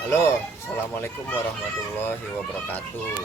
Halo, assalamualaikum warahmatullahi wabarakatuh.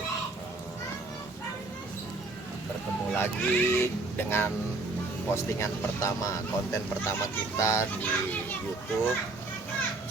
Bertemu lagi dengan postingan pertama, konten pertama kita di YouTube.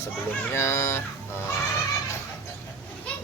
Sebelumnya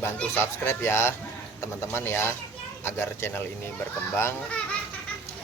bantu subscribe ya, teman-teman ya, agar channel ini berkembang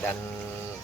dan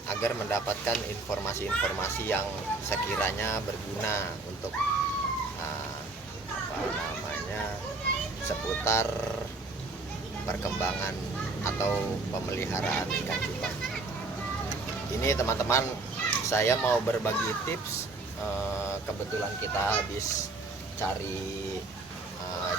agar mendapatkan informasi-informasi yang sekiranya berguna untuk seputar perkembangan atau pemeliharaan ikan cupang. Ini teman-teman, saya mau berbagi tips. Kebetulan kita habis cari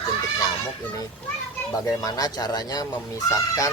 jentik nyamuk ini. Bagaimana caranya memisahkan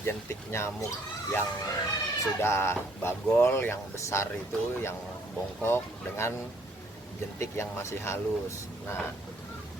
jentik nyamuk yang sudah bagol, yang besar itu, yang bongkok, dengan jentik yang masih halus. Nah,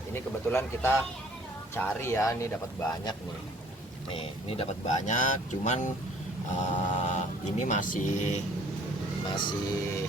ini kebetulan kita cari ya, ini dapat banyak nih. Ini dapat banyak, cuman ini masih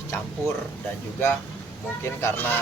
campur, dan juga mungkin karena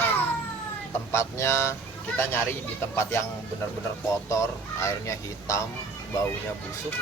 tempatnya kita nyari di tempat yang benar-benar kotor, airnya hitam, baunya busuk.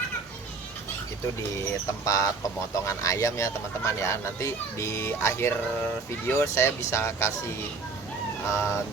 Itu di tempat pemotongan ayam ya teman-teman ya. Nanti di akhir video saya bisa kasih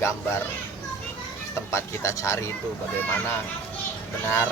gambar tempat kita cari itu, bagaimana benar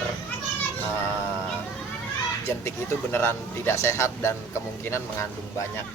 jentik itu beneran tidak sehat dan kemungkinan mengandung banyak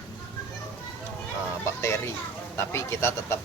bakteri. Tapi kita tetap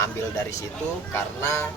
ambil dari situ karena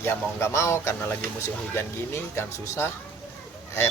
ya mau nggak mau, karena lagi musim hujan gini kan susah,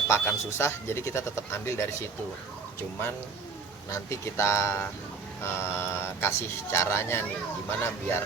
pakan susah, jadi kita tetap ambil dari situ. Cuman nanti kita kasih caranya nih, gimana biar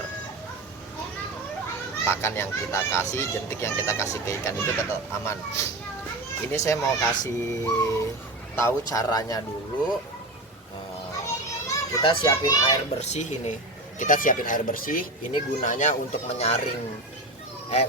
pakan yang kita kasih, jentik yang kita kasih ke ikan itu tetap aman. Ini saya mau kasih tahu caranya dulu. Kita siapin air bersih ini. Kita siapin air bersih. Ini gunanya untuk menyaring,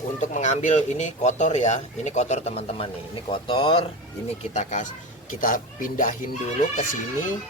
untuk mengambil ini kotor ya. Ini kotor teman-teman nih. Ini kotor. Ini kita pindahin dulu ke sini.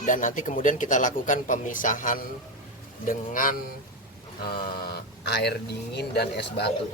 Dan nanti kemudian kita lakukan pemisahan dengan air dingin dan es batu.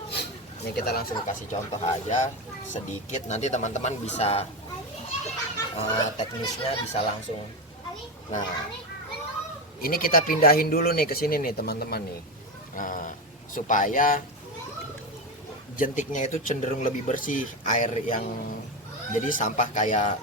Ini kita langsung kasih contoh aja sedikit. Nanti teman-teman bisa teknisnya bisa langsung. Nah, ini kita pindahin dulu nih ke sini nih teman-teman nih. Nah, supaya jentiknya itu cenderung lebih bersih, air yang jadi sampah kayak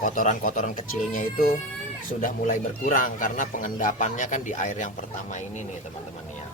kotoran-kotoran kecilnya itu sudah mulai berkurang karena pengendapannya kan di air yang pertama ini nih teman-teman ya.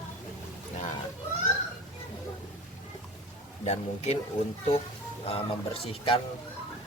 Nah, dan mungkin untuk membersihkan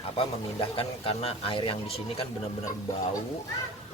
memindahkan, karena air yang di sini kan benar-benar bau,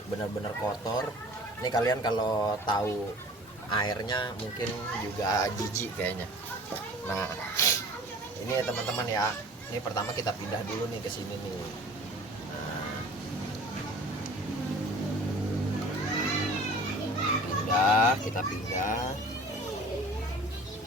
benar-benar kotor. Ini kalian kalau tahu airnya mungkin juga jijik kayaknya. Nah, ini ya teman-teman ya. Ini pertama kita pindah dulu nih ke sini nih. Nah, kita pindah.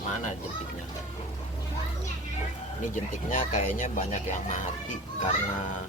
Mana jentiknya? Ini jentiknya kayaknya banyak yang mati karena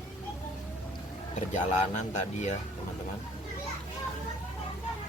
perjalanan tadi ya teman-teman.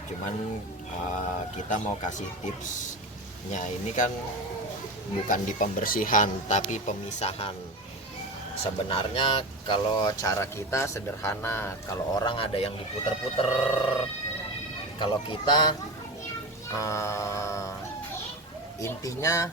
Cuman kita mau kasih tipsnya ini kan bukan di pembersihan tapi pemisahan. Sebenarnya kalau cara kita sederhana, kalau orang ada yang diputer-puter, kalau kita intinya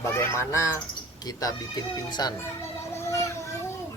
bagaimana kita bikin pingsan.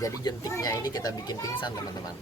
Jadi jentiknya ini kita bikin pingsan teman-teman.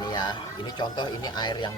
Ini ya, ini contoh, ini air yang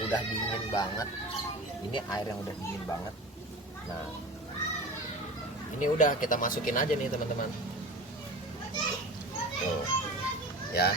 udah dingin banget. Ini air yang udah dingin banget. Nah, ini udah kita masukin aja nih teman-teman. Tuh, ya.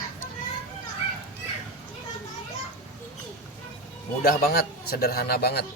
Mudah banget, sederhana banget.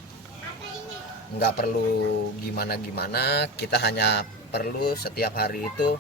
Nggak perlu gimana-gimana, kita hanya perlu setiap hari itu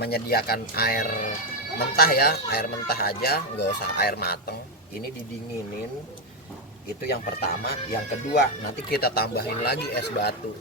menyediakan air mentah ya, air mentah aja, nggak usah air mateng. Ini didinginin, itu yang pertama. Yang kedua, nanti kita tambahin lagi es batu.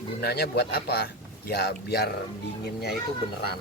Gunanya buat apa? Ya biar dinginnya itu beneran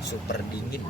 super dingin.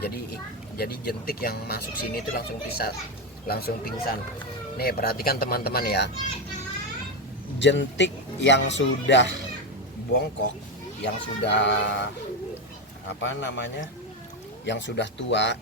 Jadi jentik yang masuk sini itu langsung langsung pingsan. Nih perhatikan teman-teman ya, jentik yang sudah bongkok, yang sudah apa namanya, yang sudah tua,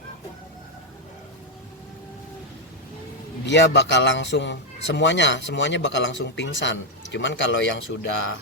dia bakal langsung semuanya bakal langsung pingsan. Cuman kalau yang sudah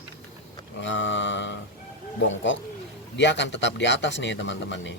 bongkok, dia akan tetap di atas nih teman-teman nih.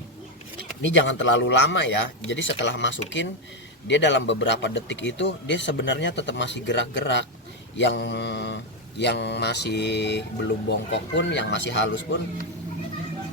Ini jangan terlalu lama ya. Jadi setelah masukin, dia dalam beberapa detik itu dia sebenarnya tetap masih gerak-gerak. Yang masih belum bongkok pun, yang masih halus pun,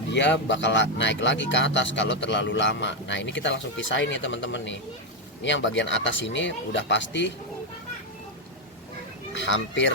dia bakal naik lagi ke atas kalau terlalu lama. Nah ini kita langsung pisahin nih teman-teman nih. Ini yang bagian atas ini udah pasti hampir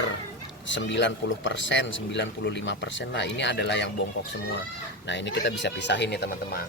90%, 95% lah. Ini adalah yang bongkok semua. Nah ini kita bisa pisahin nih teman-teman.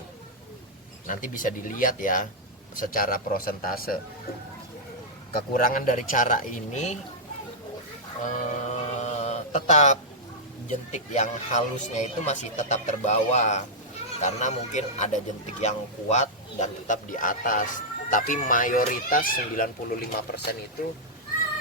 Nanti bisa dilihat ya secara prosentase. Kekurangan dari cara ini tetap jentik yang halusnya itu masih tetap terbawa, karena mungkin ada jentik yang kuat dan tetap di atas. Tapi mayoritas 95% itu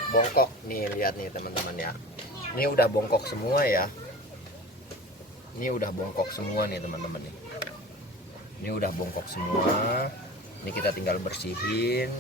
bongkok nih, lihat nih teman-teman ya. Ini udah bongkok semua ya. Ini udah bongkok semua nih teman-teman nih. Ini udah bongkok semua. Ini kita tinggal bersihin.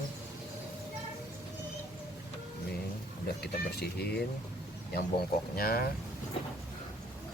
Ini udah kita bersihin yang bongkoknya.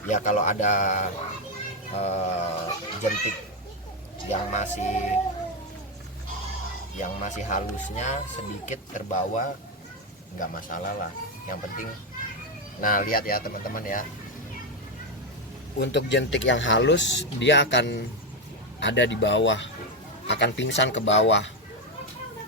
Ya kalau ada jentik yang masih halusnya sedikit terbawa, nggak masalah lah. Yang penting, nah lihat ya teman-teman ya, untuk jentik yang halus dia akan ada di bawah, akan pingsan ke bawah.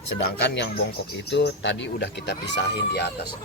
Sedangkan yang bongkok itu tadi udah kita pisahin di atas.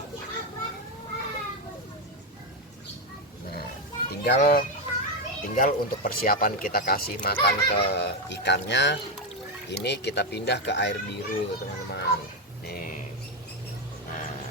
Nah tinggal untuk persiapan kita kasih makan ke ikannya. Ini kita pindah ke air biru teman-teman nih. Nah,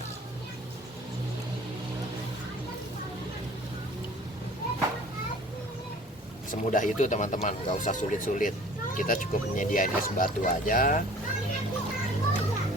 semudah itu teman-teman, gak usah sulit-sulit. Kita cukup menyediain es batu aja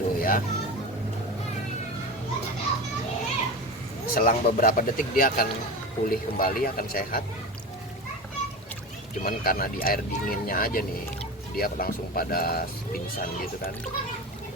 tuh ya. Selang beberapa detik dia akan pulih kembali, akan sehat. Cuman karena di air dinginnya aja nih, dia langsung pada pingsan gitu kan.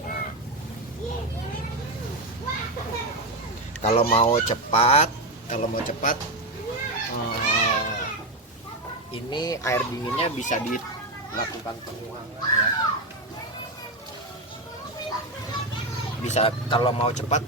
Nah, kalau mau cepat ini air dinginnya bisa dilakukan penuangan ya. Bisa, kalau mau cepat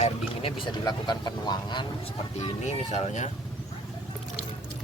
air dinginnya bisa dilakukan penuangan seperti ini misalnya.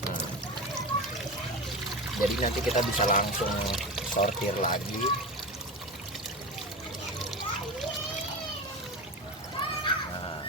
Nah, jadi nanti kita bisa langsung sortir lagi. Nah,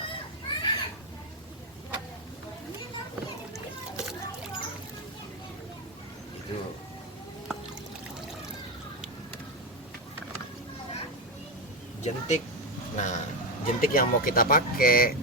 itu jentik. Nah, jentik yang mau kita pakai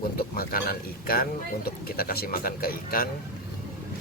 untuk makanan ikan, untuk kita kasih makan ke ikan,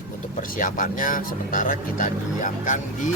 untuk persiapannya sementara kita diamkan di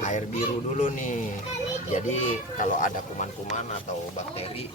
air biru dulu nih. Jadi kalau ada kuman-kuman atau bakteri,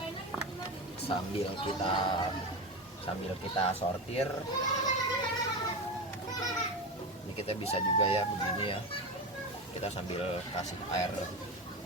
sambil kita sortir, ini kita bisa juga ya begini ya, kita sambil kasih air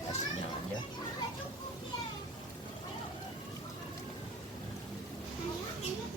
esnya aja.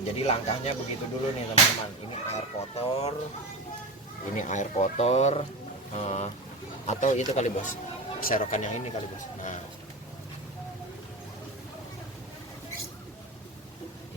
Jadi langkahnya begitu dulu nih teman-teman. Ini air kotor, atau itu kali bos, serokan yang ini kali bos. Nah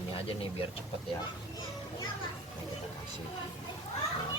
ini aja nih biar cepet ya. Nah, kita kasih. Nah,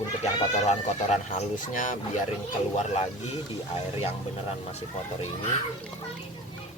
untuk yang kotoran halusnya biarin keluar lagi di air yang beneran masih kotor ini.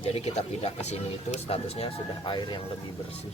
Jadi kita pindah ke sini itu statusnya sudah air yang lebih bersih.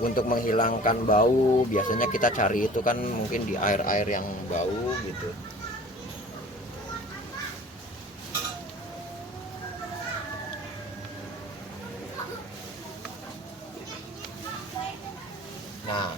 Untuk menghilangkan bau biasanya kita cari itu kan mungkin di air-air yang bau gitu. Nah,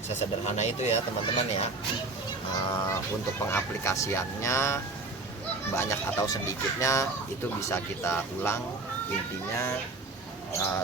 sesederhana itu ya teman-teman ya. Untuk pengaplikasiannya banyak atau sedikitnya itu bisa kita ulang. Intinya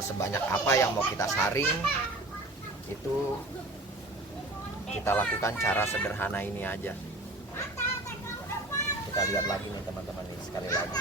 sebanyak apa yang mau kita saring itu kita lakukan cara sederhana ini aja. Kita lihat lagi nih teman-teman nih, sekali lagi.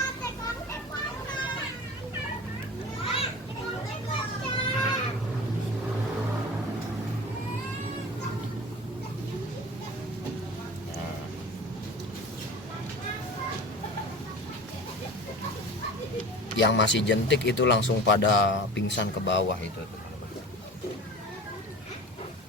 Yang masih jentik itu langsung pada pingsan ke bawah itu.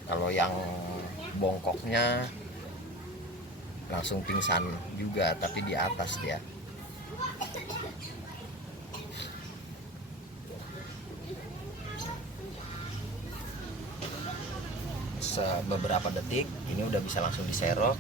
Kalau yang bongkoknya langsung pingsan juga, tapi di atas dia. Beberapa detik ini udah bisa langsung diserok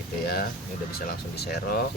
gitu ya. Ini udah bisa langsung diserok.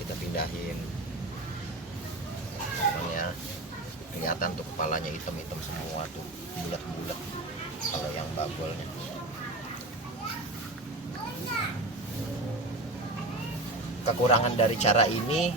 Kita pindahin ya, kelihatan tuh kepalanya hitam-hitam semua tuh, bulat-bulat kalau yang bagolnya. Kekurangan dari cara ini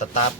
tetap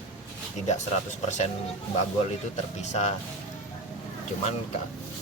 tidak 100% bagol itu terpisah, cuman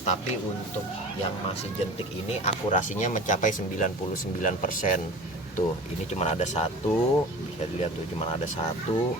tapi untuk yang masih jentik ini akurasinya mencapai 99%. Tuh, ini cuma ada satu, bisa dilihat tuh, cuma ada satu,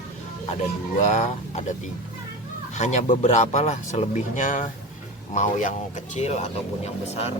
ada dua, ada tiga, hanya beberapa lah. Selebihnya mau yang kecil ataupun yang besar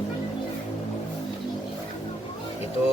itu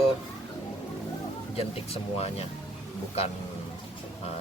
jentik semuanya, bukan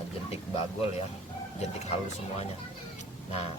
jentik bagol ya, jentik halus semuanya. Nah,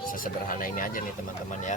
sesederhana ini aja nih teman-teman ya.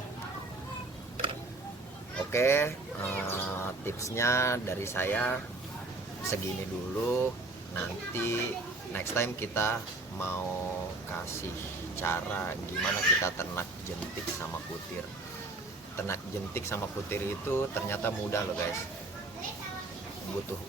Oke, tipsnya dari saya segini dulu. Nanti next time kita mau kasih cara gimana kita ternak jentik sama kutir. Ternak jentik sama kutir itu ternyata mudah loh guys. Butuh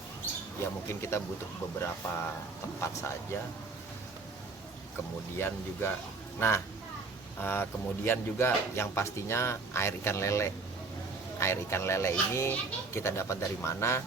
ya, mungkin kita butuh beberapa tempat saja. Kemudian juga kemudian juga yang pastinya air ikan lele. Air ikan lele ini kita dapat dari mana?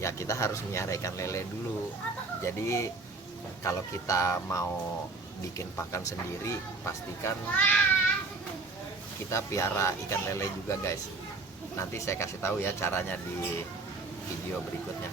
Ya kita harus melihara ikan lele dulu. Jadi kalau kita mau bikin pakan sendiri, pastikan kita piara ikan lele juga guys. Nanti saya kasih tahu ya caranya di video berikutnya.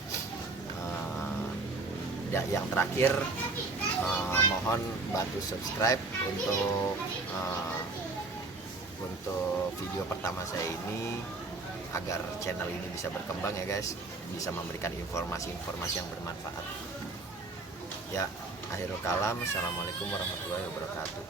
Yang terakhir, mohon bantu subscribe untuk video pertama saya ini, agar channel ini bisa berkembang ya guys, bisa memberikan informasi-informasi yang bermanfaat. Ya, akhirul kalam, assalamualaikum warahmatullahi wabarakatuh.